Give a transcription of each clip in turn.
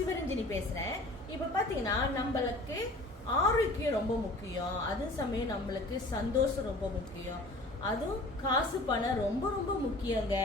சிவரஞ்சனி பேசுறேன். இப்ப பாத்தீங்கன்னா நம்மளுக்கு ஆரோக்கியம் ரொம்ப முக்கியம், அது சமயம் நம்மளுக்கு சந்தோஷம் ரொம்ப முக்கியம், அதுவும் காசு பணம் ரொம்ப ரொம்ப முக்கியங்க.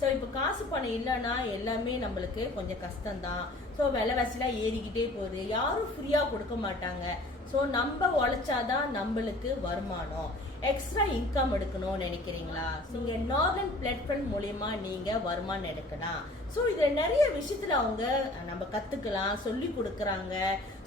ஸோ இப்போ காசு பணம் இல்லைன்னா எல்லாமே நம்மளுக்கு கொஞ்சம் கஷ்டம்தான். ஸோ விலைவாசிலாம் ஏறிக்கிட்டே போகுது, யாரும் ஃப்ரீயாக கொடுக்க மாட்டாங்க. ஸோ நம்ம உழைச்சாதான் நம்மளுக்கு வருமானம். எக்ஸ்ட்ரா இன்கம் எடுக்கணும்னு நினைக்கிறீங்களா? நீங்க நார்மல் பிளாட்ஃபார்ம் மூலியமா நீங்க வருமானம் எடுக்கலாம். ஸோ இதுல நிறைய விஷயத்துல அவங்க நம்ம கத்துக்கலாம், சொல்லி கொடுக்குறாங்க.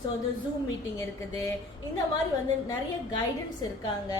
ஸோ வந்து ஜூம் மீட்டிங் இருக்குது, இந்த மாதிரி வந்து நிறைய கைடன்ஸ் இருக்காங்க.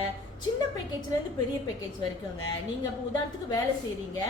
சின்ன பேக்கேஜ்ல இருந்து பெரிய பேக்கேஜ் வரைக்கும்ங்க. நீங்க இப்போ உதாரணத்துக்கு வேலை செய்றீங்க,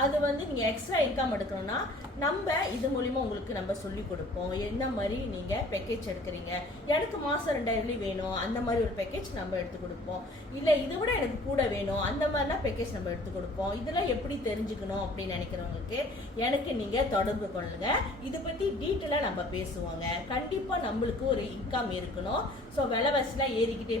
அது வந்து நீங்க எக்ஸ்ட்ரா இன்கம் எடுக்கணும்னா நம்ம இது மூலியமா உங்களுக்கு நம்ம சொல்லி கொடுப்போம். என்ன மாதிரி நீங்க பேக்கேஜ் எடுக்கிறீங்க, எனக்கு மாசம் 2000 வேணும், அந்த மாதிரி ஒரு பேக்கேஜ் நம்ம எடுத்து கொடுப்போம். இல்ல இதை விட எனக்கு கூட வேணும், அந்த மாதிரிலாம் பேக்கேஜ் நம்ம எடுத்து கொடுப்போம். இதெல்லாம் எப்படி தெரிஞ்சுக்கணும் அப்படின்னு நினைக்கிறவங்களுக்கு எனக்கு நீங்க தொடர்பு கொள்ளுங்க. இதை பத்தி டீட்டெயிலா நம்ம பேசுவோங்க. கண்டிப்பா நம்மளுக்கு ஒரு இன்கம் இருக்கணும். ஸோ விலைவாசிலாம் ஏறிக்கிட்டே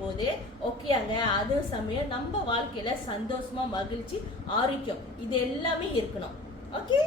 போகுது, ஓகேங்க. அதே சமயம் நம்ம வாழ்க்கையில சந்தோஷமா, மகிழ்ச்சி, ஆரோக்கியம் இது எல்லாமே இருக்கணும். ஓகே.